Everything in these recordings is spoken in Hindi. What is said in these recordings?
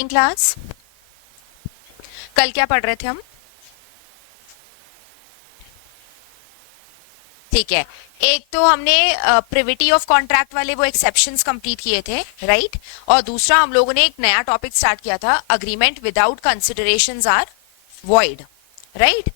Morning class. कल क्या पढ़ रहे थे हम? ठीक है, एक तो हमने प्रिविटी ऑफ कॉन्ट्रैक्ट वाले वो एक्सेप्शंस कंप्लीट किए थे, राइट? और दूसरा हम लोगों ने एक नया टॉपिक स्टार्ट किया था, agreement without considerations are void, right?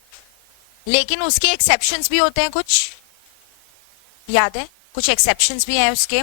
लेकिन उसके एक्सेप्शंस भी होते हैं कुछ, याद है? कुछ एक्सेप्शंस भी हैं उसके।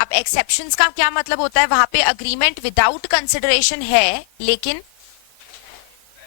अब एक्सेप्शंस का क्या मतलब होता है? वहां पे अग्रीमेंट विदाउट कंसिडरेशन है,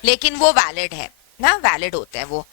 लेकिन वो वैलिड है ना, वैलिड होते हैं वो।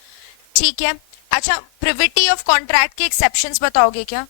ठीक है, अच्छा, प्रिविटी ऑफ कॉन्ट्रैक्ट के एक्सेप्शंस बताओगे क्या?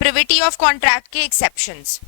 प्रिविटी ऑफ कॉन्ट्रैक्ट के एक्सेप्शंस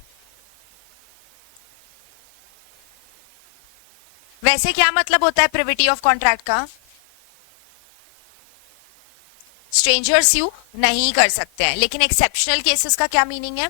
वैसे क्या मतलब होता है प्रिविटी ऑफ कॉन्ट्रैक्ट का? स्ट्रेंजर्स यू नहीं कर सकते हैं, लेकिन एक्सेप्शनल केसेस का क्या मीनिंग है?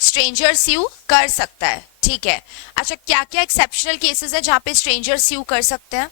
स्ट्रेंजर्स यू कर सकता है, ठीक है। अच्छा, क्या क्या एक्सेप्शनल केसेस है जहां पे स्ट्रेंजर्स यू कर सकते हैं?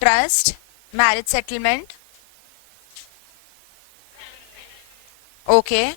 ट्रस्ट, मैरिज सेटलमेंट, ओके,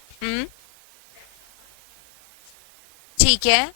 ठीक है,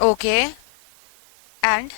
ओके, एंड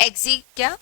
एग्जी क्या?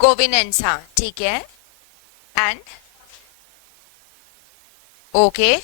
कोविनेंट्स, हाँ ठीक है, एंड ओके,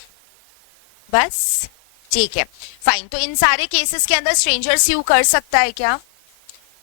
बस, ठीक है, फाइन। तो इन सारे केसेस के अंदर स्ट्रेंजर्स यू कर सकता है क्या?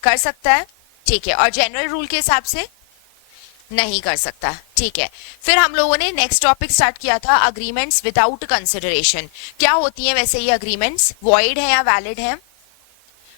कर सकता है, ठीक है। और जनरल रूल के हिसाब से नहीं कर सकता, ठीक है। फिर हम लोगों ने नेक्स्ट टॉपिक स्टार्ट किया था, अग्रीमेंट्स विदाउट कंसिडरेशन। क्या होती हैं वैसे ये अग्रीमेंट्स? वॉइड है या वैलिड है?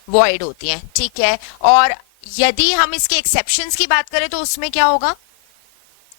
वॉइड होती हैं, ठीक है। और यदि हम इसके एक्सेप्शंस की बात करें तो उसमें क्या होगा?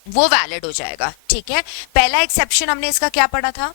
वो वैलिड हो जाएगा, ठीक है। पहला एक्सेप्शन हमने इसका क्या पढ़ा था?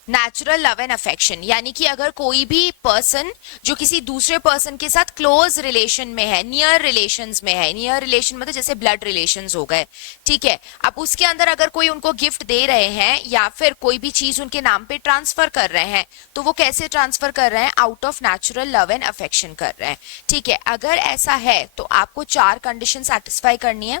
नेचुरल लव एंड अफेक्शन, यानी कि अगर कोई भी पर्सन जो किसी दूसरे पर्सन के साथ क्लोज रिलेशन में है, नियर रिलेशंस में है, नियर रिलेशन मतलब जैसे ब्लड रिलेशंस हो गए, ठीक है। अब उसके अंदर अगर कोई उनको गिफ्ट दे रहे हैं या फिर कोई भी चीज उनके नाम पे ट्रांसफर कर रहे हैं, तो वो कैसे ट्रांसफर कर रहे हैं? Out of natural love and affection कर रहे हैं, ठीक है। अगर ऐसा है तो आपको 4 कंडीशन सेटिस्फाई करनी है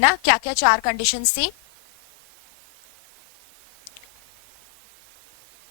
ना? क्या क्या 4 कंडीशन थी?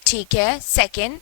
ठीक है, सेकेंड,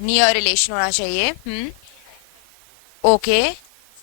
नियर रिलेशन होना चाहिए, ओके,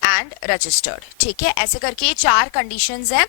एंड रजिस्टर्ड, ठीक है। ऐसे करके ये 4 कंडीशंस हैं।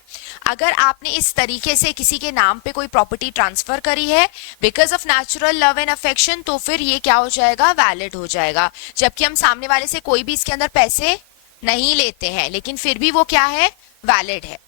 अगर आपने इस तरीके से किसी के नाम पे कोई प्रॉपर्टी ट्रांसफर करी है because of natural love and affection, तो फिर ये क्या हो जाएगा? वैलिड हो जाएगा। जबकि हम सामने वाले से कोई भी इसके अंदर पैसे नहीं लेते हैं, लेकिन फिर भी वो क्या है? वैलिड है,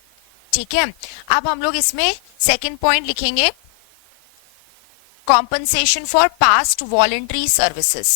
ठीक है। अब हम लोग इसमें सेकेंड पॉइंट लिखेंगे, compensation for past voluntary services।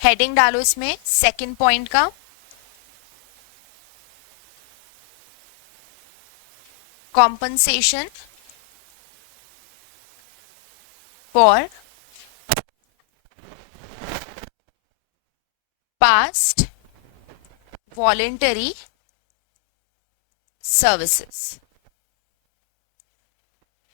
Heading डालो इसमें सेकंड पॉइंट का, compensation for past voluntary services।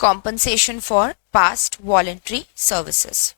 compensation for past voluntary services।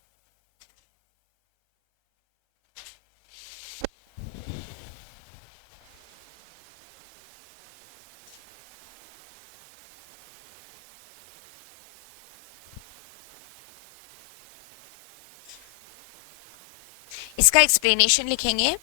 इसका एक्सप्लेनेशन लिखेंगे,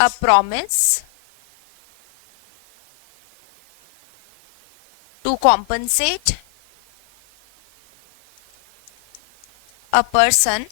a promise to compensate a person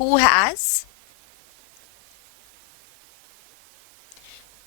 who has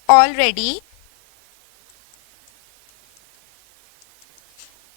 already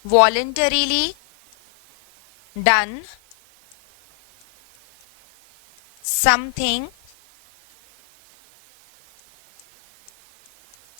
voluntarily done something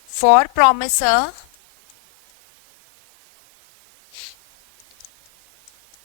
for promiser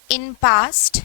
in past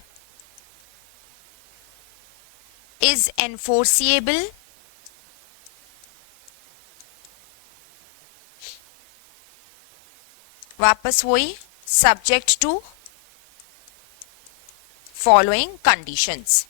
is enforceable वापस वही, सब्जेक्ट टू फॉलोइंग कंडीशंस।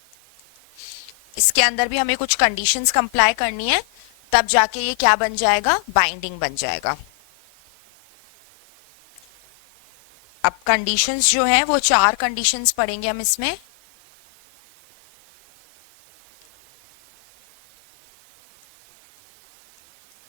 इसके अंदर भी हमें कुछ कंडीशंस कंप्लाई करनी है, तब जाके ये क्या बन जाएगा, बाइंडिंग बन जाएगा। अब कंडीशंस जो हैं वो 4 कंडीशंस पढ़ेंगे हम इसमें।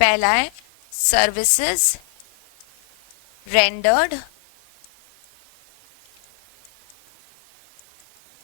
पहला है services rendered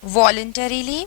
voluntarily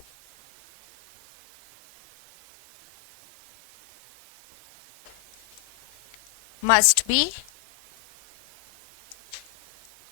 must be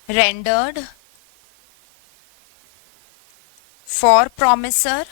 rendered for promisor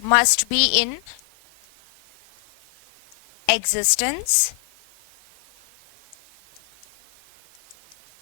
must be in existence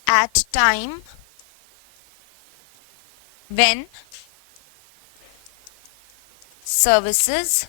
at time when services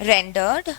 rendered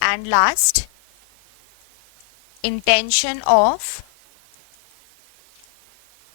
and last, intention of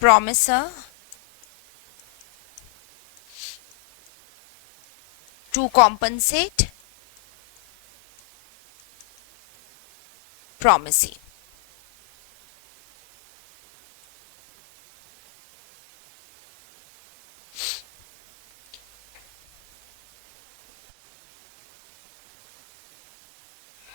promisor to compensate promisee।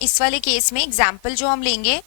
इस वाले केस में एग्जाम्पल जो हम लेंगे,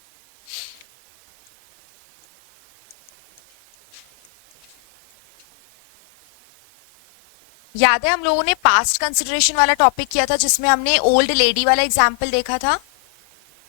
याद है हम लोगों ने पास्ट कंसिडरेशन वाला टॉपिक किया था जिसमें हमने ओल्ड लेडी वाला एग्जाम्पल देखा था,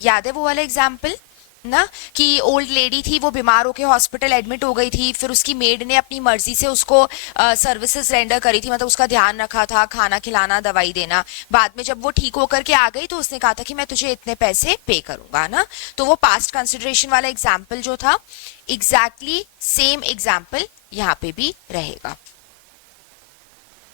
याद है वो वाला एग्जाम्पल ना, कि ओल्ड लेडी थी, वो बीमार होकर हॉस्पिटल एडमिट हो गई थी, फिर उसकी मेड ने अपनी मर्जी से उसको सर्विसेज रेंडर करी थी, मतलब उसका ध्यान रखा था, खाना खिलाना, दवाई देना। बाद में जब वो ठीक होकर के आ गई तो उसने कहा था कि मैं तुझे इतने पैसे पे करूंगा ना, तो वो पास्ट कंसिडरेशन वाला एग्जाम्पल जो था, एग्जैक्टली सेम एग्जाम्पल यहाँ पे भी रहेगा।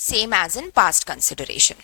Same as in past consideration,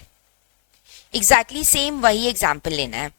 exactly same वही एग्जाम्पल लेना है।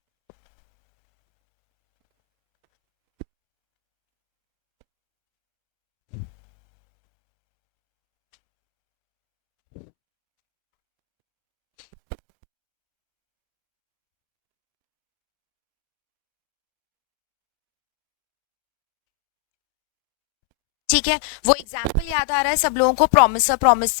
ठीक है, वो एग्जाम्पल याद आ रहा है सब लोगों को, प्रॉमिस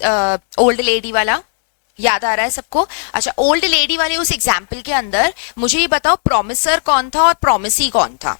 ओल्ड लेडी वाला याद आ रहा है सबको? अच्छा, ओल्ड लेडी वाले उस एग्जाम्पल के अंदर मुझे ये बताओ प्रॉमिसर कौन था और प्रॉमिसी कौन था?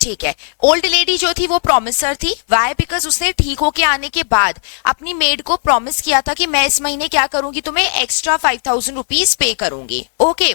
ठीक है, ओल्ड लेडी जो थी वो प्रॉमिसर थी। वाई? बिकॉज उसने ठीक होके आने के बाद अपनी मेड को प्रॉमिस किया था कि मैं इस महीने क्या करूंगी, तुम्हें एक्स्ट्रा 5000 रुपीज पे करूंगी। ओके,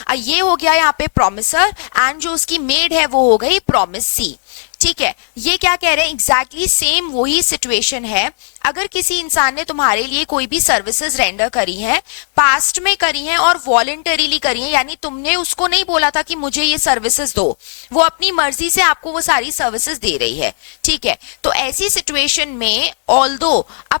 ये हो गया यहाँ पे प्रॉमिसर, एंड जो उसकी मेड है वो हो गई प्रॉमिसी। ठीक है, ये क्या कह रहे हैं, एग्जैक्टली सेम वही सिचुएशन है। अगर किसी इंसान ने तुम्हारे लिए कोई भी सर्विसेज रेंडर करी है, पास्ट में करी है और वॉलंटरीली करी है, यानी तुमने उसको नहीं बोला था कि मुझे ये सर्विसेज दो, वो अपनी मर्जी से आपको वो सारी सर्विसेज दे रही है। ठीक है, तो ऐसी सिचुएशन में ऑल्दो, अब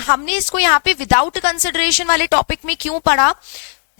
हमने इसको यहाँ पे विदाउट कंसिडरेशन वाले टॉपिक में क्यों पढ़ा,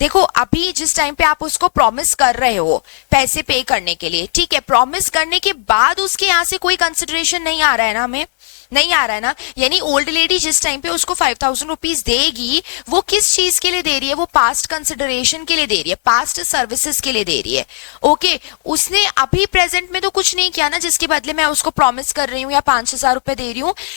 देखो अभी जिस टाइम पे आप उसको प्रॉमिस कर रहे हो पैसे पे करने के लिए, ठीक है, प्रॉमिस करने के बाद उसके यहाँ से कोई कंसिडरेशन नहीं आ रहा है ना हमें, नहीं आ रहा है ना, यानी ओल्ड लेडी जिस टाइम पे उसको 5,000 रुपीज देगी, वो किस चीज के लिए दे रही है, वो पास्ट कंसिडरेशन के लिए दे रही है, पास्ट सर्विसेज के लिए दे रही है। ओके, उसने अभी प्रेजेंट में तो कुछ नहीं किया ना जिसके बदले मैं उसको प्रॉमिस कर रही हूँ या 5,000 रुपए दे रही हूँ।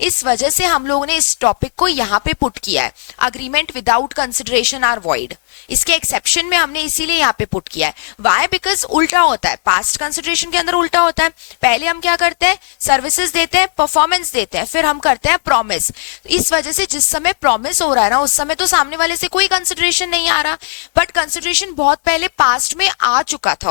इस वजह से हम लोगों ने इस टॉपिक को यहाँ पे पुट किया है, agreement without consideration are void, इसके एक्सेप्शन में हमने इसीलिए यहाँ पे पुट किया है। वाई, बिकॉज उल्टा होता है, पास्ट कंसिडरेशन के अंदर उल्टा होता है, पहले हम क्या करते हैं, सर्विसेज देते हैं, परफॉर्मेंस देते हैं, फिर हम करते हैं प्रॉमिस। इस वजह से जिस समय प्रॉमिस हो रहा है ना उस समय तो सामने वाले से कोई कंसिडरेशन नहीं आ रहा, बट कंसिडरेशन बहुत पहले पास्ट में आ चुका था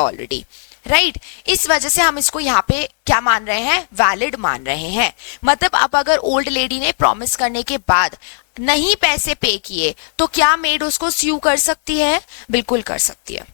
ऑलरेडी, राइट इस वजह से हम इसको यहाँ पे क्या मान रहे हैं, वैलिड मान रहे हैं। मतलब अब अगर ओल्ड लेडी ने प्रॉमिस करने के बाद नहीं पैसे पे किए तो क्या मेड उसको स्यू कर सकती है, बिल्कुल कर सकती है,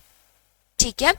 ठीक है।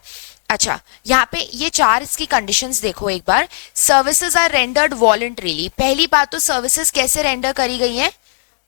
अच्छा, यहाँ पे ये चार इसकी कंडीशंस देखो एक बार। सर्विसेज आर रेंडर्ड वॉलंटरीली, पहली बात तो सर्विसेज कैसे रेंडर करी गई है,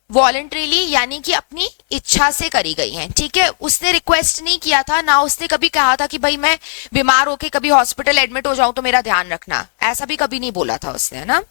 वॉलंटरीली, यानी कि अपनी इच्छा से करी गई हैं, ठीक है, उसने रिक्वेस्ट नहीं किया था ना, उसने कभी कहा था कि भाई मैं बीमार होके कभी हॉस्पिटल एडमिट हो जाऊं तो मेरा ध्यान रखना, ऐसा भी कभी नहीं बोला था उसने, है ना।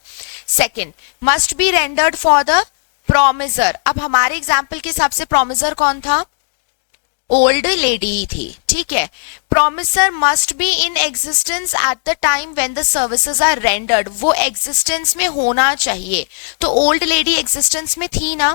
Second, must be rendered for the promisor, अब हमारे एग्जाम्पल के हिसाब से प्रोमिसर कौन था, ओल्ड लेडी थी, ठीक है। Promisor must be in existence at the time when the services are rendered, वो एग्जिस्टेंस में होना चाहिए, तो ओल्ड लेडी एग्जिस्टेंस में थी ना,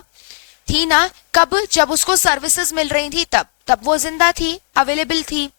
थी ना, कब, जब उसको सर्विसेज मिल रही थी तब तब वो जिंदा थी, अवेलेबल थी,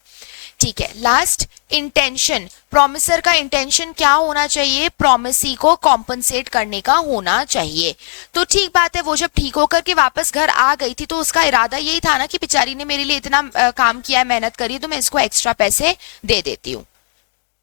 ठीक है। लास्ट, इंटेंशन, प्रोमिसर का इंटेंशन क्या होना चाहिए, प्रोमिसी को कॉम्पनसेट करने का होना चाहिए। तो ठीक बात है, वो जब ठीक होकर के वापस घर आ गई थी तो उसका इरादा यही था ना कि बेचारी ने मेरे लिए इतना काम किया है, मेहनत करी है, तो मैं इसको एक्स्ट्रा पैसे दे देती हूँ,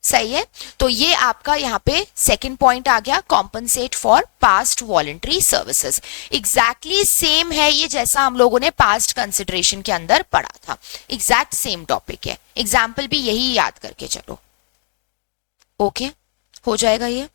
सही है। तो ये आपका यहाँ पे सेकंड पॉइंट आ गया, compensate for past voluntary services. Exactly same है ये जैसा हम लोगों ने पास्ट कंसिडरेशन के अंदर पढ़ा था, एग्जैक्ट सेम टॉपिक है, एग्जाम्पल भी यही याद करके चलो, ओके हो जाएगा ये,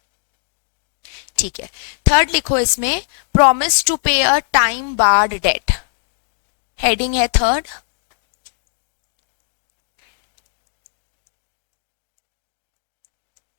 ठीक है। थर्ड लिखो इसमें, promise to pay a time barred debt, heading है third,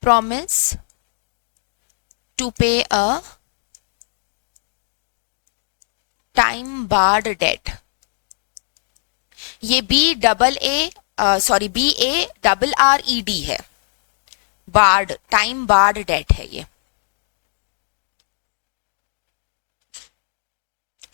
promise to pay a time barred debt, ये B double A sorry BARRED है, बार्ड, टाइम बार्ड डेट है ये,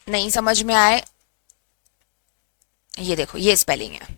नहीं समझ में आए, ये देखो ये स्पेलिंग है,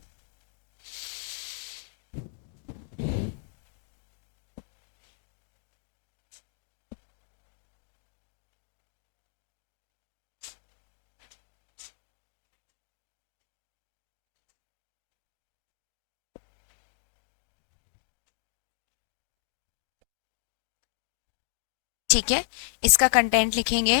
ठीक है। इसका कंटेंट लिखेंगे,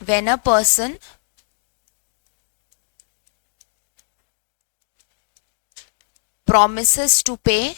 when a person promises to pay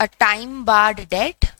a time barred debt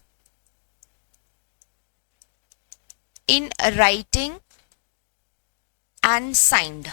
in writing and signed,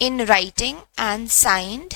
in writing and signed,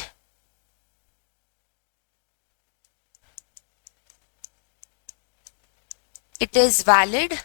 it is valid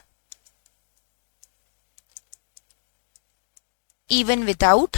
even without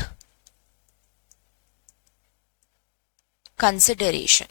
consideration.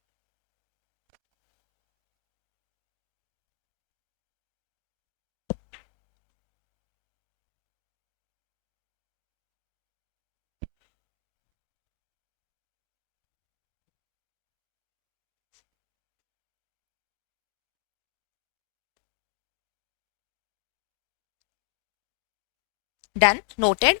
Done, noted.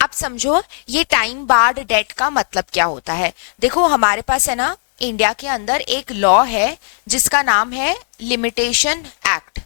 अब समझो ये टाइम बार्ड डेट का मतलब क्या होता है। देखो हमारे पास है ना इंडिया के अंदर एक लॉ है जिसका नाम है लिमिटेशन एक्ट।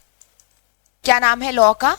क्या नाम है लॉ का?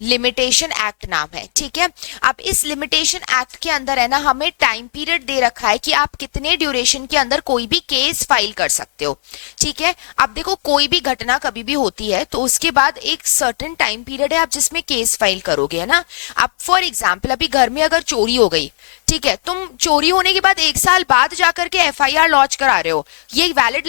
लिमिटेशन एक्ट नाम है, ठीक है। अब इस लिमिटेशन एक्ट के अंदर है ना हमें टाइम पीरियड दे रखा है कि आप कितने ड्यूरेशन के अंदर कोई भी केस फाइल कर सकते हो, ठीक है। अब देखो कोई भी घटना कभी भी होती है तो उसके बाद एक सर्टेन टाइम पीरियड है आप जिसमें केस फाइल करोगे, है ना। अब फॉर एग्जाम्पल अभी घर में अगर चोरी हो गई, ठीक है, तुम चोरी होने के बाद 1 साल बाद जाकर के एफआईआर लॉन्च करा रहे हो, ये वैलिड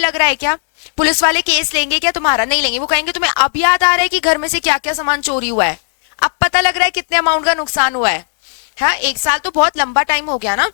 लग रहा है क्या? पुलिस वाले केस लेंगे क्या तुम्हारा? नहीं लेंगे। वो कहेंगे तुम्हें अब याद आ रहा है कि घर में से क्या क्या सामान चोरी हुआ है, अब पता लग रहा है कितने अमाउंट का नुकसान हुआ है। हाँ, 1 साल तो बहुत लंबा टाइम हो गया ना।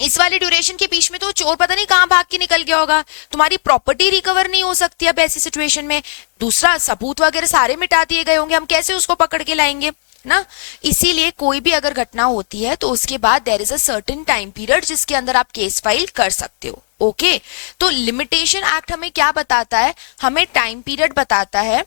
इस वाले ड्यूरेशन के बीच में तो चोर पता नहीं कहां भाग के निकल गया होगा, तुम्हारी प्रॉपर्टी रिकवर नहीं हो सकती। अब ऐसी सिचुएशन में दूसरा सबूत वगैरह सारे मिटा दिए गए होंगे, हम कैसे उसको पकड़ के लाएंगे ना। इसीलिए कोई भी अगर घटना होती है तो उसके बाद there is a certain time period जिसके अंदर आप केस फाइल कर सकते हो। ओके, तो लिमिटेशन एक्ट हमें क्या बताता है? हमें टाइम पीरियड बताता है,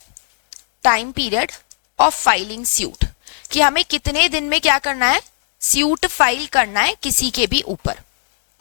time period of filing suite, कि हमें कितने दिन में क्या करना है, स्यूट फाइल करना है किसी के भी ऊपर।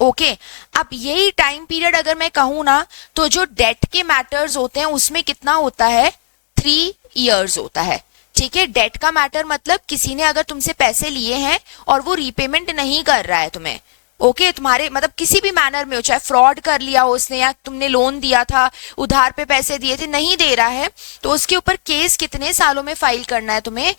ओके, अब यही टाइम पीरियड अगर मैं कहूं ना तो जो डेट के मैटर्स होते हैं उसमें कितना होता है, 3 इयर्स होता है, ठीक है। डेट का मैटर मतलब किसी ने अगर तुमसे पैसे लिए हैं और वो रीपेमेंट नहीं कर रहा है तुम्हें, ओके, तुम्हारे मतलब किसी भी मैनर में हो, चाहे फ्रॉड कर लिया हो उसने या तुमने लोन दिया था, उधार पे पैसे दिए थे, नहीं दे रहा है, तो उसके ऊपर केस कितने सालों में फाइल करना है तुम्हें?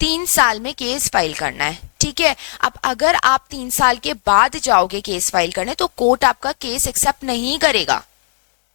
3 साल में केस फाइल करना है, ठीक है। अब अगर आप 3 साल के बाद जाओगे केस फाइल करने तो कोर्ट आपका केस एक्सेप्ट नहीं करेगा,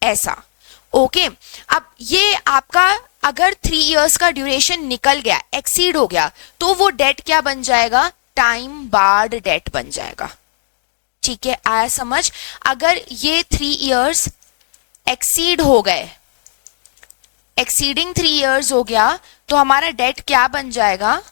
ऐसा। ओके, अब ये आपका अगर 3 इयर्स का ड्यूरेशन निकल गया, एक्सीड हो गया, तो वो डेट क्या बन जाएगा? टाइम बार्ड डेट बन जाएगा, ठीक है। आया समझ? अगर ये 3 इयर्स एक्सीड हो गए, एक्सीडिंग 3 इयर्स हो गया तो हमारा डेट क्या बन जाएगा?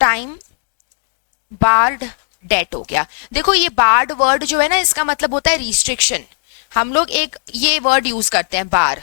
टाइम बार्ड डेट हो गया। देखो ये बार्ड वर्ड जो है ना इसका मतलब होता है रिस्ट्रिक्शन। हम लोग एक ये वर्ड यूज करते हैं बार,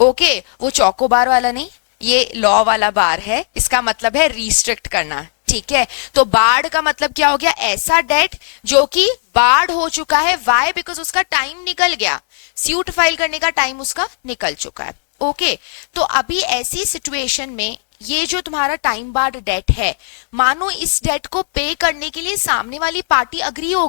ओके, वो चौको बार वाला नहीं, ये लॉ वाला बार है, इसका मतलब है रिस्ट्रिक्ट करना, ठीक है। तो बार्ड का मतलब क्या हो गया? ऐसा डेट जो कि बार्ड हो चुका है, वाई? बिकॉज उसका टाइम निकल गया, स्यूट फाइल करने का टाइम उसका निकल चुका है। ओके, तो अभी ऐसी सिचुएशन में ये जो तुम्हारा टाइम बार्ड डेट है, मानो इस डेट को पे करने के लिए सामने वाली पार्टी अग्री हो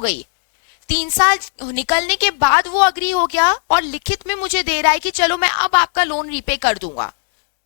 गई, 3 साल निकलने के बाद वो अग्री हो गया और लिखित में मुझे दे रहा है कि चलो मैं अब आपका लोन रीपे कर दूंगा,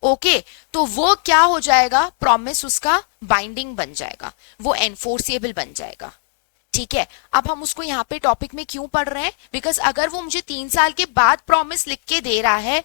ओके, तो वो क्या हो जाएगा? प्रॉमिस उसका बाइंडिंग बन जाएगा, वो एनफोर्सेबल बन जाएगा, ठीक है। अब हम उसको यहाँ पे टॉपिक में क्यों पढ़ रहे हैं? बिकॉज अगर वो मुझे 3 साल के बाद प्रॉमिस लिख के दे रहा है,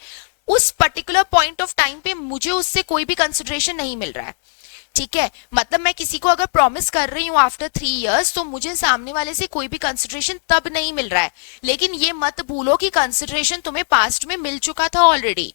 उस पर्टिकुलर पॉइंट ऑफ टाइम पे मुझे उससे कोई भी कंसिडरेशन नहीं मिल रहा है, ठीक है। मतलब मैं किसी को अगर प्रॉमिस कर रही हूँ आफ्टर 3 इयर्स तो मुझे सामने वाले से कोई भी कंसिडरेशन तब नहीं मिल रहा है। लेकिन ये मत भूलो कि कंसिडरेशन तुम्हें पास्ट में मिल चुका था ऑलरेडी।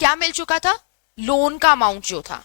क्या मिल चुका था? लोन का अमाउंट जो था।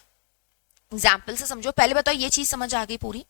एग्जाम्पल से समझो, पहले बताओ ये चीज समझ आ गई पूरी?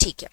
ठीक है,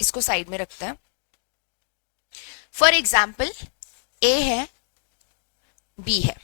इसको साइड में रखते हैं। फॉर एग्जाम्पल ए है, बी है,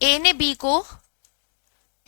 ए ने बी को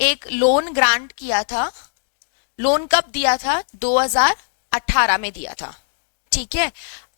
एक लोन ग्रांट किया था। लोन कब दिया था? 2018 में दिया था, ठीक है।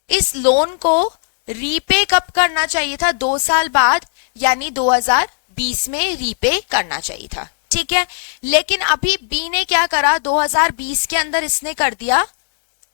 इस लोन को रीपे कब करना चाहिए था? 2 साल बाद, यानी 2020 में रीपे करना चाहिए था, ठीक है। लेकिन अभी बी ने क्या करा? 2020 के अंदर इसने कर दिया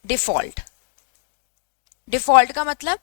डिफॉल्ट। डिफॉल्ट का मतलब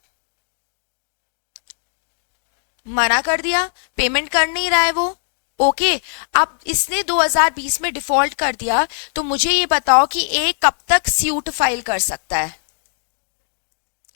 मना कर दिया, पेमेंट कर नहीं रहा है वो, ओके। अब इसने 2020 में डिफॉल्ट कर दिया, तो मुझे ये बताओ कि ए कब तक स्यूट फाइल कर सकता है?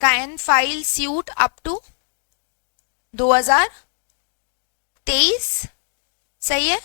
Can file suit up to 2023, सही है।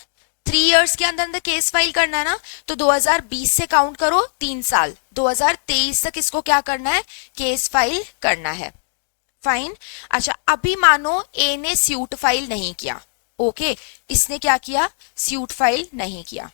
3 इयर्स के अंदर अंदर केस फाइल करना है ना, तो 2020 से काउंट करो 3 साल, 2023 तक इसको क्या करना है? केस फाइल करना है, फाइन। अच्छा, अभी मानो ए ने स्यूट फाइल नहीं किया, ओके, इसने क्या किया? स्यूट फाइल नहीं किया,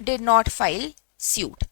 डिड नॉट फाइल स्यूट।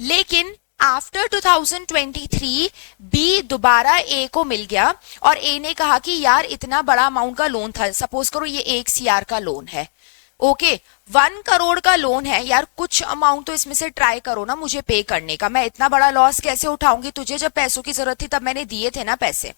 लेकिन आफ्टर 2023 बी दोबारा ए को मिल गया और ए ने कहा कि यार इतना बड़ा अमाउंट का लोन था, सपोज करो ये 1 CR का लोन है, ओके 1 करोड़ का लोन है यार, कुछ अमाउंट तो इसमें से ट्राई करो ना मुझे पे करने का, मैं इतना बड़ा लॉस कैसे उठाऊंगी, तुझे जब पैसों की जरूरत थी तब मैंने दिए थे ना पैसे।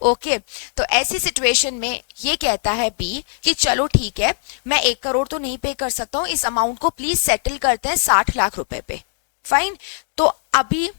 ओके तो ऐसी सिचुएशन में ये कहता है बी कि चलो ठीक है, मैं 1 करोड़ तो नहीं पे कर सकता हूं, इस अमाउंट को प्लीज सेटल करते हैं 60 लाख रुपए पे। फाइन। तो अभी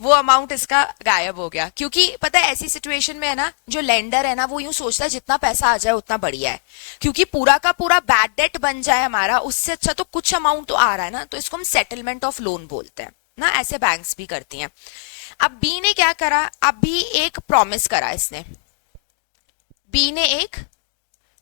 वो अमाउंट इसका गायब हो गया, क्योंकि पता है ऐसी सिचुएशन में है ना, जो लेंडर है ना वो यूं सोचता है जितना पैसा आ जाए उतना बढ़िया है, क्योंकि पूरा का पूरा बैड डेट बन जाए हमारा, उससे अच्छा तो कुछ अमाउंट तो आ रहा है ना, तो इसको हम सेटलमेंट ऑफ लोन बोलते हैं ना, ऐसे बैंक्स भी करती हैं। अब बी ने क्या करा, अब भी एक प्रॉमिस करा इसने, बी ने एक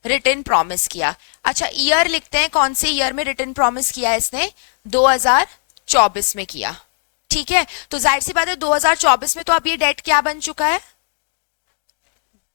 रिटर्न प्रॉमिस किया। अच्छा ईयर लिखते हैं, कौन से ईयर में रिटर्न प्रॉमिस किया है इसने, 2024 में किया। ठीक है, तो जाहिर सी बात है 2024 में तो अब ये डेट क्या बन चुका है,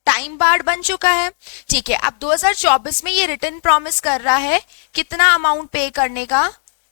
टाइम बार्ड बन चुका है। ठीक है, अब 2024 में ये रिटर्न प्रॉमिस कर रहा है कितना अमाउंट पे करने का,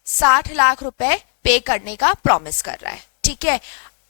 60 लाख रुपए पे करने का प्रॉमिस कर रहा है। ठीक है,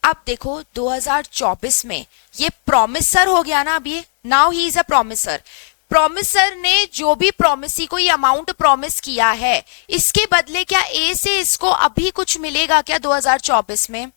अब देखो 2024 में ये प्रॉमिसर हो गया ना, अब ये now he is a promiser. Promiser ने जो भी प्रॉमिसी को ये अमाउंट प्रॉमिस किया है, इसके बदले क्या ए से इसको अभी कुछ मिलेगा क्या 2024 में,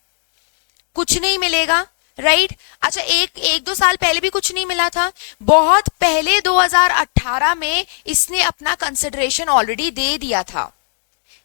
कुछ नहीं मिलेगा, राइट अच्छा एक एक दो साल पहले भी कुछ नहीं मिला था, बहुत पहले 2018 में इसने अपना कंसिडरेशन ऑलरेडी दे दिया था।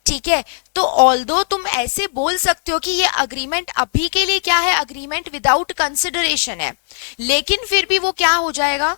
ठीक है, तो ऑल्दो तुम ऐसे बोल सकते हो कि ये अग्रीमेंट अभी के लिए क्या है, अग्रीमेंट विदाउट कंसिडरेशन है, लेकिन फिर भी वो क्या हो जाएगा,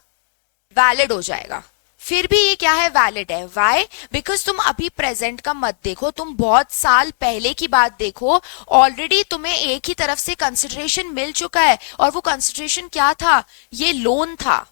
वैलिड हो जाएगा। फिर भी ये क्या है, वैलिड है। वाई, बिकॉज तुम अभी प्रेजेंट का मत देखो, तुम बहुत साल पहले की बात देखो, ऑलरेडी तुम्हें एक ही तरफ से कंसिडरेशन मिल चुका है, और वो कंसिडरेशन क्या था, ये लोन था,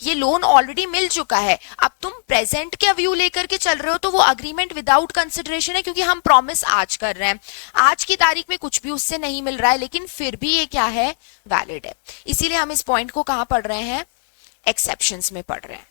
ये लोन ऑलरेडी मिल चुका है। अब तुम प्रेजेंट का व्यू लेकर के चल रहे हो तो वो अग्रीमेंट विदाउट कंसिडरेशन है, क्योंकि हम प्रॉमिस आज कर रहे हैं, आज की तारीख में कुछ भी उससे नहीं मिल रहा है, लेकिन फिर भी ये क्या है, वैलिड है। इसीलिए हम इस पॉइंट को कहां पढ़ रहे हैं, एक्सेप्शंस में पढ़ रहे हैं।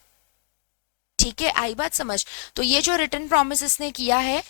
ठीक है, आई बात समझ। तो ये जो रिटर्न प्रॉमिस इसने किया है,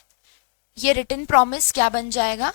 ये रिटर्न प्रॉमिस क्या बन जाएगा,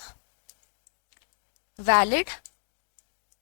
valid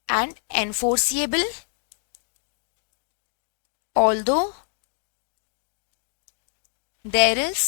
and enforceable although there is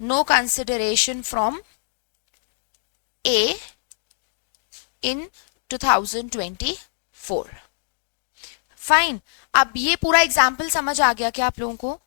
no consideration from A in 2024। Fine. अब ये पूरा एग्जाम्पल समझ आ गया क्या आप लोगों को,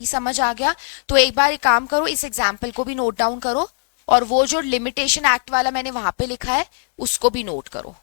ये समझ आ गया। तो एक बार एक काम करो, इस एग्जाम्पल को भी नोट डाउन करो, और वो जो लिमिटेशन एक्ट वाला मैंने वहां पे लिखा है उसको भी नोट करो।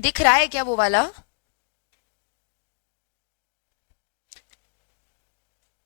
दिख रहा है क्या वो वाला,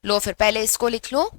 लो फिर पहले इसको लिख लो।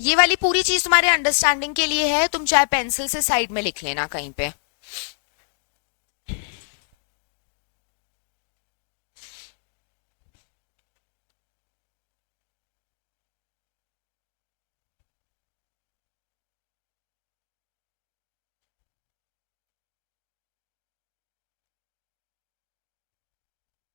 ये वाली पूरी चीज तुम्हारे अंडरस्टैंडिंग के लिए है, तुम चाहे पेंसिल से साइड में लिख लेना कहीं पे।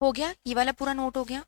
हो गया, ये वाला पूरा नोट हो गया।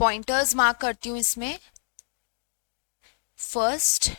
पॉइंटर्स मार्क करती हूं इसमें, first,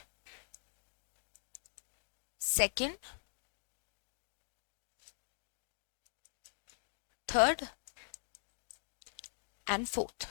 second, third and fourth.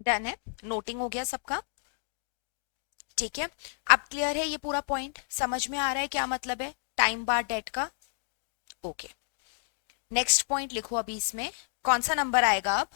Done है, नोटिंग हो गया सबका। ठीक है, अब क्लियर है ये पूरा पॉइंट, समझ में आ रहा है क्या मतलब है टाइम बार डेट का? ओके, नेक्स्ट पॉइंट लिखो अभी इसमें, कौन सा नंबर आएगा अब?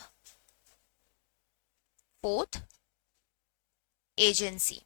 Fourth, agency.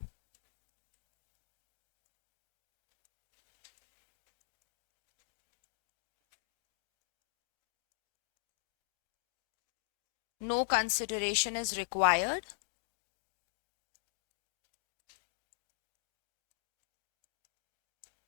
No consideration is required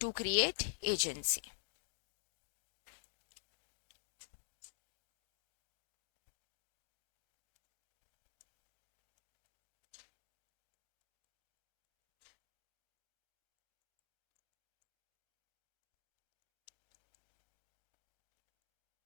to create agency.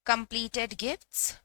completed gifts,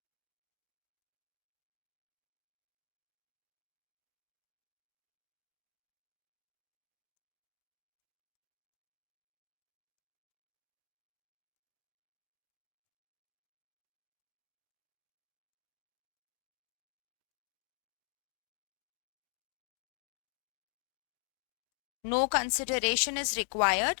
no consideration is required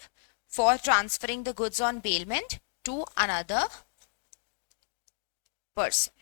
for transferring the goods on bailment to another person.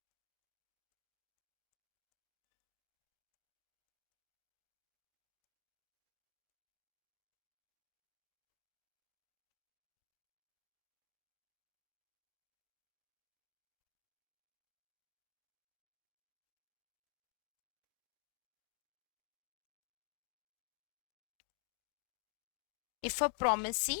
If a promisee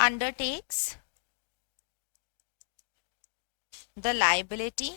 undertakes the liability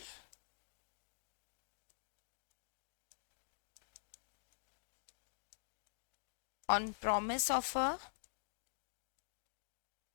on promise of a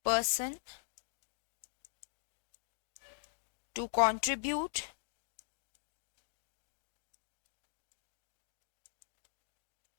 person to contribute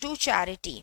to charity,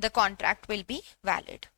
the contract will be valid.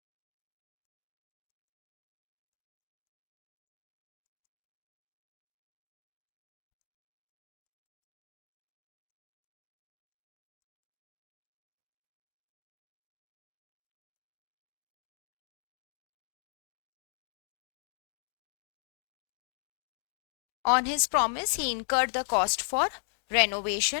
On his promise, he incurred the cost for renovation.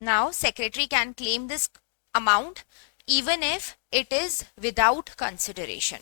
Now, secretary can claim this amount even if it is without consideration.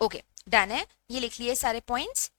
Okay, done है, ये लिख लिए सारे पॉइंट्स।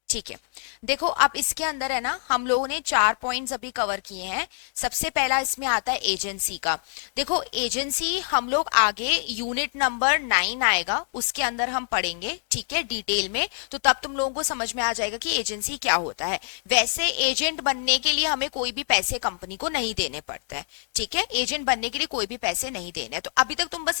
ठीक है, देखो अब इसके अंदर है ना, हम लोगों ने 4 पॉइंट्स अभी कवर किए हैं। सबसे पहला इसमें आता है एजेंसी का। देखो एजेंसी हम लोग आगे यूनिट नंबर 9 आएगा उसके अंदर हम पढ़ेंगे, ठीक है, डिटेल में, तो तब तुम लोगों को समझ में आ जाएगा कि एजेंसी क्या होता है। वैसे एजेंट बनने के लिए हमें कोई भी पैसे कंपनी को नहीं देने पड़ते हैं, ठीक है, एजेंट बनने के लिए कोई भी पैसे नहीं देने। तो अभी तक तुम बस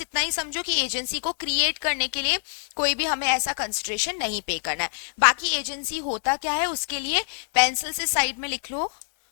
इतना ही समझो कि एजेंसी को क्रिएट करने के लिए कोई भी हमें ऐसा कंसिडरेशन नहीं पे करना है। बाकी एजेंसी होता क्या है उसके लिए पेंसिल से साइड में लिख लो,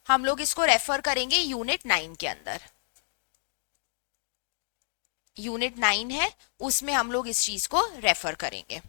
हम लोग इसको रेफर करेंगे यूनिट 9 के अंदर। यूनिट 9 है उसमें हम लोग इस चीज को रेफर करेंगे,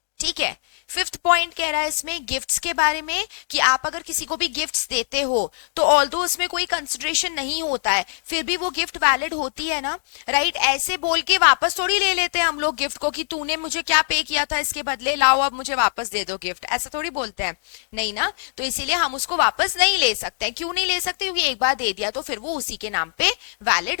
ठीक है। फिफ्थ पॉइंट कह रहा है इसमें गिफ्ट्स के बारे में, कि आप अगर किसी को भी गिफ्ट्स देते हो तो ऑल्दो उसमें कोई कंसिडरेशन नहीं होता है, फिर भी वो गिफ्ट वैलिड होती है ना, राइट। ऐसे बोल के वापस थोड़ी ले लेते हैं हम लोग गिफ्ट को कि तूने मुझे क्या पे किया था इसके बदले, लाओ अब मुझे वापस दे दो गिफ्ट, ऐसा थोड़ी बोलते हैं, नहीं ना। तो इसीलिए हम उसको वापस नहीं ले सकते। क्यों नहीं ले सकते? क्योंकि एक बार दे दिया तो फिर वो उसी के नाम पे वैलिड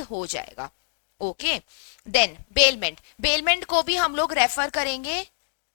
हो जाएगा। ओके, देन बेलमेंट, बेलमेंट को भी हम लोग रेफर करेंगे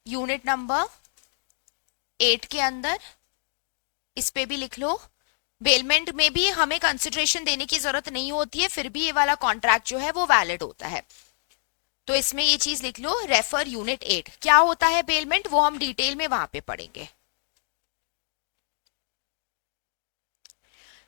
यूनिट नंबर 8 के अंदर, इस पे भी लिख लो। बेलमेंट में भी हमें कंसिडरेशन देने की जरूरत नहीं होती है, फिर भी ये वाला कॉन्ट्रैक्ट जो है वो वैलिड होता है। तो इसमें ये चीज लिख लो, रेफर यूनिट 8। क्या होता है बेलमेंट वो हम डिटेल में वहां पे पढ़ेंगे।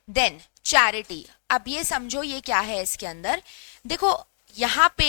देन चैरिटी, अब ये समझो ये क्या है इसके अंदर। देखो यहाँ पे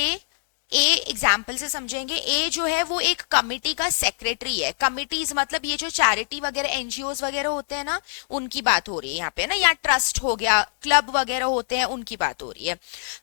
ए एग्जाम्पल से समझेंगे, ए जो है वो एक कमिटी का सेक्रेटरी है। कमिटीज मतलब ये जो चैरिटी वगैरह एनजीओज वगैरह होते हैं ना, उनकी बात हो रही है यहाँ पे ना, या ट्रस्ट हो गया, क्लब वगैरह होते हैं, उनकी बात हो रही है।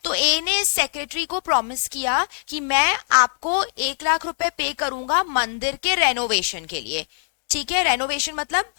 तो ए ने सेक्रेटरी को प्रॉमिस किया कि मैं आपको 1 लाख रुपए पे करूंगा मंदिर के रेनोवेशन के लिए, ठीक है। रेनोवेशन मतलब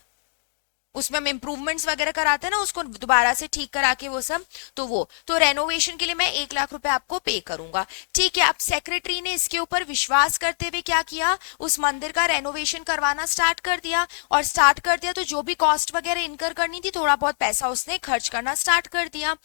उसमें हम इम्प्रूवमेंट्स वगैरह कराते हैं ना, उसको दोबारा से ठीक करा के वो सब, तो वो तो रेनोवेशन के लिए मैं 1 लाख रुपए आपको पे करूंगा। ठीक है, अब सेक्रेटरी ने इसके ऊपर विश्वास करते हुए क्या किया, उस मंदिर का रेनोवेशन करवाना स्टार्ट कर दिया, और स्टार्ट कर दिया तो जो भी कॉस्ट वगैरह इनकर करनी थी, थोड़ा बहुत पैसा उसने खर्च करना स्टार्ट कर दिया।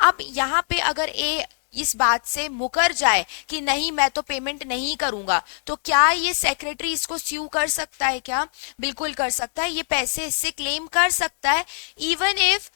अब यहाँ पे अगर ए इस बात से मुकर जाए कि नहीं मैं तो पेमेंट नहीं करूंगा, तो क्या ये सेक्रेटरी इसको स्यू कर सकता है क्या? बिल्कुल कर सकता है, ये पैसे इससे क्लेम कर सकता है, इवन इफ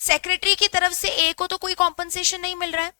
सेक्रेटरी की तरफ से ए को तो कोई कॉम्पनसेशन नहीं मिल रहा है,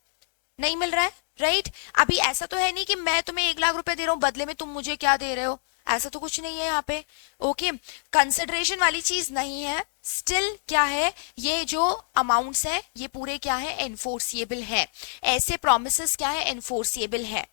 नहीं मिल रहा है, राइट? अभी ऐसा तो है नहीं कि मैं तुम्हें 1 लाख रुपए दे रहा हूं, बदले में तुम मुझे क्या दे रहे हो, ऐसा तो कुछ नहीं है यहाँ पे। ओके, कंसिडरेशन वाली चीज नहीं है, स्टिल क्या है, ये जो अमाउंट्स है ये पूरे क्या है, एनफोर्सिएबल है, ऐसे प्रोमिसेस क्या है, एनफोर्सिएबल है।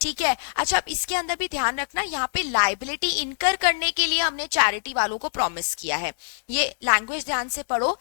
ठीक है, अच्छा अब इसके अंदर भी ध्यान रखना, यहाँ पे लाइबिलिटी इनकर करने के लिए हमने चैरिटी वालों को प्रॉमिस किया है, ये लैंग्वेज ध्यान से पढ़ो।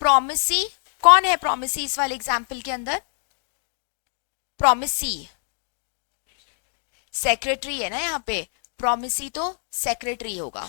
प्रोमिसी कौन है, प्रोमिसी इस वाले एग्जाम्पल के अंदर, प्रोमिसी सेक्रेटरी है ना यहाँ पे, प्रोमिसी तो सेक्रेटरी होगा।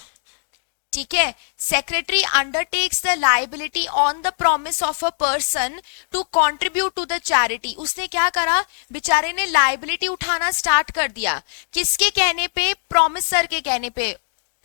ठीक है, secretary undertakes the liability on the promise of a person to contribute to the charity. उसने क्या करा, बेचारे ने लाइबिलिटी उठाना स्टार्ट कर दिया, किसके कहने पे, प्रॉमिसर के कहने पे।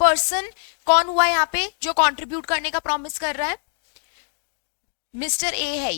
पर्सन कौन हुआ यहाँ पे जो कंट्रीब्यूट करने का प्रॉमिस कर रहा है, मिस्टर ए है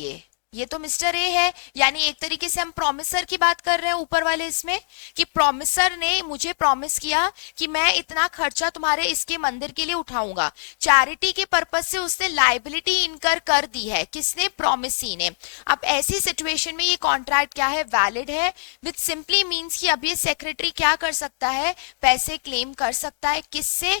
ये तो मिस्टर ए है, यानी एक तरीके से हम प्रॉमिसर की बात कर रहे हैं ऊपर वाले इसमें, कि प्रॉमिसर ने मुझे प्रॉमिस किया कि मैं इतना खर्चा तुम्हारे इसके मंदिर के लिए उठाऊंगा, चैरिटी के पर्पज से उसने लाइबिलिटी इनकर कर दी है, किसने, प्रॉमिसी ने। अब ऐसी सिचुएशन में ये कॉन्ट्रैक्ट क्या है, वैलिड है, विच सिंपली मीन्स कि अब ये सेक्रेटरी क्या कर सकता है, पैसे क्लेम कर सकता है, किससे,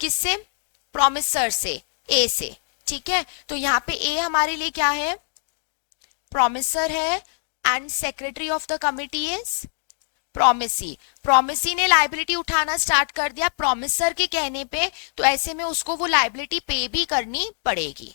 किससे, प्रॉमिसर से, ए से। ठीक है, तो यहाँ पे ए हमारे लिए क्या है, प्रॉमिसर है, and secretary of the committee is promisee. Promisee ने लाइबिलिटी उठाना स्टार्ट कर दिया प्रॉमिसर के कहने पे, तो ऐसे में उसको वो लाइबिलिटी पे भी करनी पड़ेगी।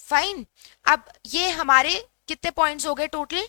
फाइन, अब ये हमारे कितने पॉइंट्स हो गए टोटल,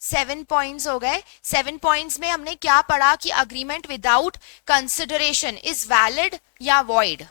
7 पॉइंट्स हो गए। 7 पॉइंट्स में हमने क्या पढ़ा कि agreement without consideration is valid या वॉइड।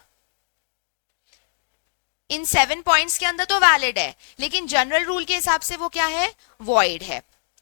इन 7 पॉइंट्स के अंदर तो वैलिड है, लेकिन जनरल रूल के हिसाब से वो क्या है, वॉइड है।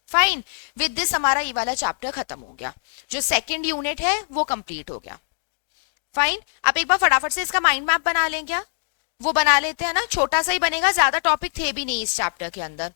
फाइन, विद दिस हमारा ये वाला चैप्टर खत्म हो गया, जो सेकंड यूनिट है वो कंप्लीट हो गया। फाइन, अब एक बार फटाफट से इसका माइंड मैप बना लें क्या, वो बना लेते हैं ना, छोटा सा ही बनेगा, ज्यादा टॉपिक थे भी नहीं इस चैप्टर के अंदर।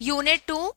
Unit 2,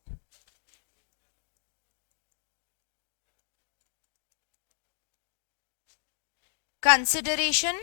consideration.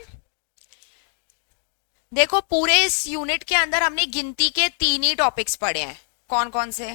देखो पूरे इस यूनिट के अंदर हमने गिनती के 3 ही टॉपिक्स पढ़े हैं, कौन कौन से,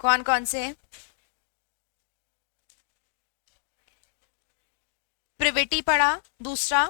कौन कौन से, प्रिविटी पढ़ा, दूसरा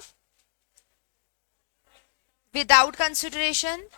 विदाउट कंसिडरेशन,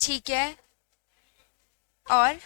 ठीक है, और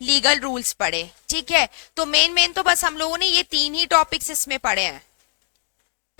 लीगल रूल्स पढ़े। ठीक है, तो मेन मेन तो बस हम लोगों ने ये 3 ही टॉपिक्स इसमें पढ़े हैं,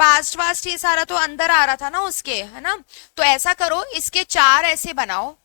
पास्ट वास्ट ये सारा तो अंदर आ रहा था ना उसके, है ना। तो ऐसा करो, इसके 4 ऐसे बनाओ,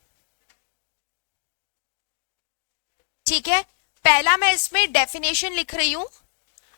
ठीक है। पहला मैं इसमें डेफिनेशन लिख रही हूं,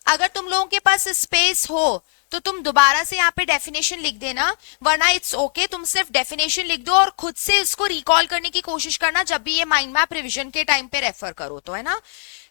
अगर तुम लोगों के पास स्पेस हो तो तुम दोबारा से यहाँ पे डेफिनेशन लिख देना, वरना इट्स ओके, तुम सिर्फ डेफिनेशन लिख दो और खुद से इसको रिकॉल करने की कोशिश करना जब भी ये माइंड मैप रिवीजन के टाइम पे रेफर करो तो, है ना।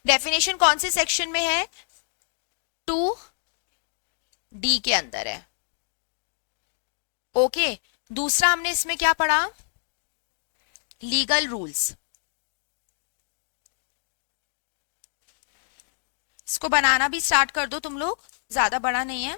डेफिनेशन कौन से सेक्शन में है, 2D के अंदर है। ओके, दूसरा हमने इसमें क्या पढ़ा, लीगल रूल्स। इसको बनाना भी स्टार्ट कर दो तुम लोग, ज्यादा बड़ा नहीं है।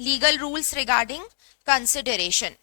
Legal rules regarding consideration.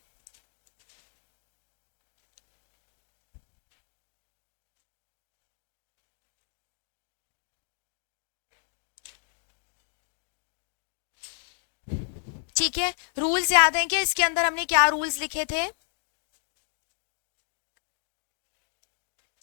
ठीक है, रूल्स याद हैं क्या, इसके अंदर हमने क्या रूल्स लिखे थे।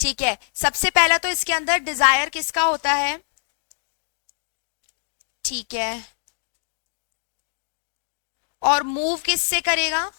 ठीक है, सबसे पहला तो इसके अंदर डिजायर किसका होता है, ठीक है, और मूव किससे करेगा?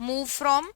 मूव फ्रॉम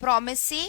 प्रोमिसी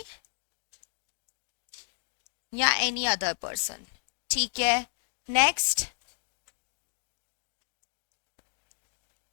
या एनी अदर पर्सन। ठीक है, नेक्स्ट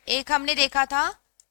एक हमने देखा था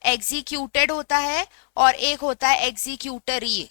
एग्जीक्यूटेड होता है और एक होता है एग्जीक्यूटरी।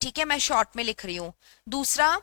ठीक है, मैं शॉर्ट में लिख रही हूं। दूसरा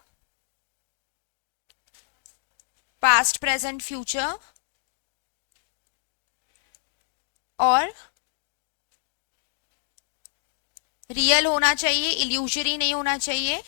पास्ट प्रेजेंट फ्यूचर और रियल होना चाहिए, इल्यूजरी नहीं होना चाहिए।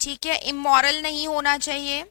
ठीक है, इमोरल नहीं होना चाहिए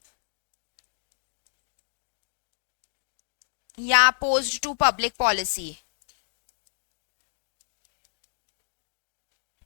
या अपोज्ड टू पब्लिक पॉलिसी।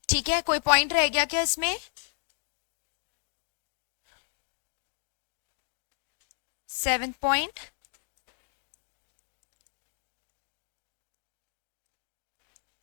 ठीक है, कोई पॉइंट रह गया क्या इसमें? Seventh point,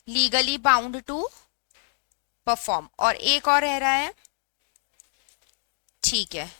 legally bound to perform, और एक और रह रहा है। ठीक है,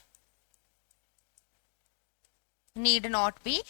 नीड नॉट बी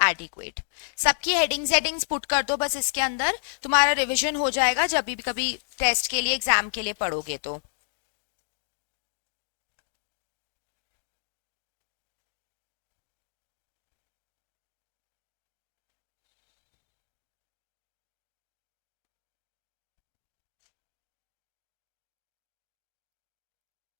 एडिक्वेट। सबकी हेडिंग्स हेडिंग्स पुट कर दो बस इसके अंदर, तुम्हारा रिवीजन हो जाएगा जब भी कभी टेस्ट के लिए एग्जाम के लिए पढ़ोगे तो।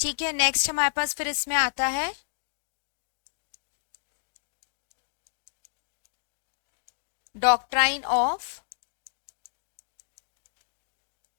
ठीक है, नेक्स्ट हमारे पास फिर इसमें आता है doctrine of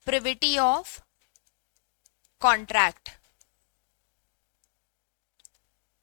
privity of contract.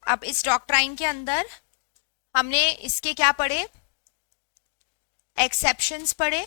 अब इस डॉक्ट्राइन के अंदर हमने इसके क्या पढ़े? एक्सेप्शंस पढ़े।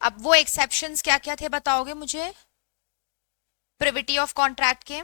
अब वो एक्सेप्शंस क्या क्या थे बताओगे मुझे प्रिविटी ऑफ कॉन्ट्रैक्ट के?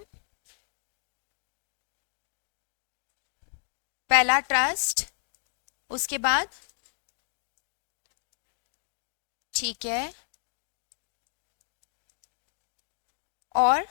पहला ट्रस्ट, उसके बाद ठीक है, और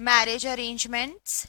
marriage arrangements,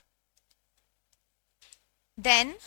then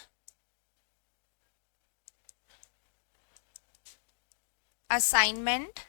assignment,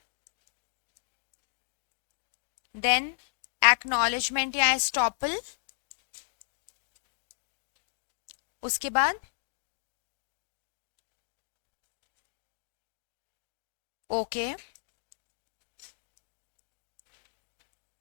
then acknowledgement या एस्टॉपल, उसके बाद okay,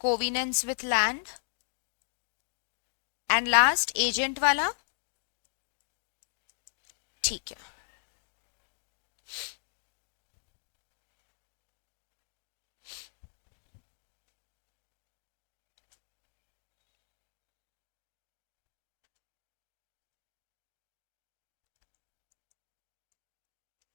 covenants with land, and last agent वाला। ठीक है,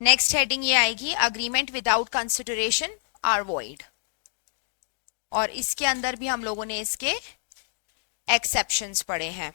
नेक्स्ट हेडिंग ये आएगी agreement without consideration are void, और इसके अंदर भी हम लोगों ने इसके एक्सेप्शंस पढ़े हैं।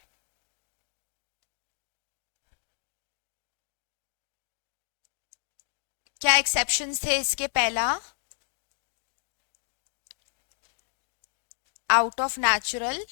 क्या एक्सेप्शंस थे इसके? पहला out of natural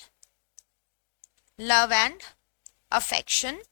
love and affection,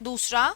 दूसरा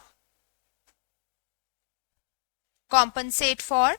compensate for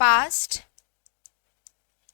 past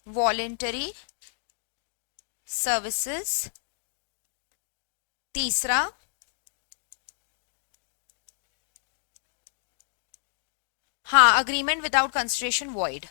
voluntary services, तीसरा हाँ agreement without consideration void,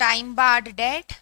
time barred debt,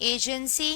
agency,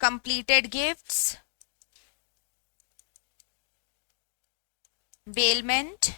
completed gifts, bailment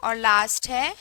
और लास्ट है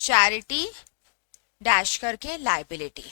चैरिटी डैश करके लाइबिलिटी।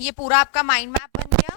ये पूरा आपका माइंड मैप बन गया।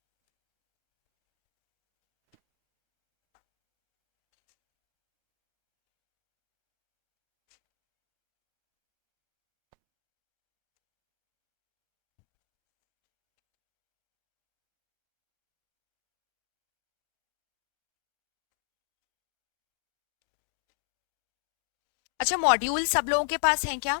अच्छा मॉड्यूल सब लोगों के पास हैं क्या?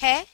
है?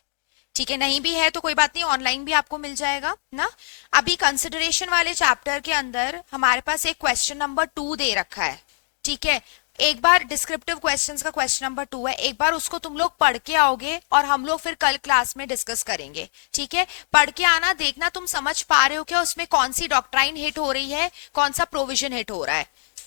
ठीक है, नहीं भी है तो कोई बात नहीं, ऑनलाइन भी आपको मिल जाएगा ना। अभी कंसिडरेशन वाले चैप्टर के अंदर हमारे पास एक क्वेश्चन नंबर 2 दे रखा है, ठीक है। एक बार डिस्क्रिप्टिव क्वेश्चंस का क्वेश्चन नंबर 2 है, एक बार उसको तुम लोग पढ़ के आओगे और हम लोग फिर कल क्लास में डिस्कस करेंगे, ठीक है। पढ़ के आना, देखना तुम समझ पा रहे हो क्या, उसमें कौन सी डॉक्ट्राइन हिट हो रही है, कौन सा प्रोविजन हिट हो रहा है,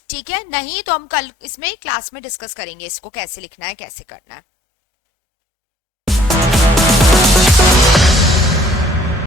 ठीक है। नहीं तो हम कल इसमें क्लास में डिस्कस करेंगे इसको कैसे लिखना है कैसे करना है।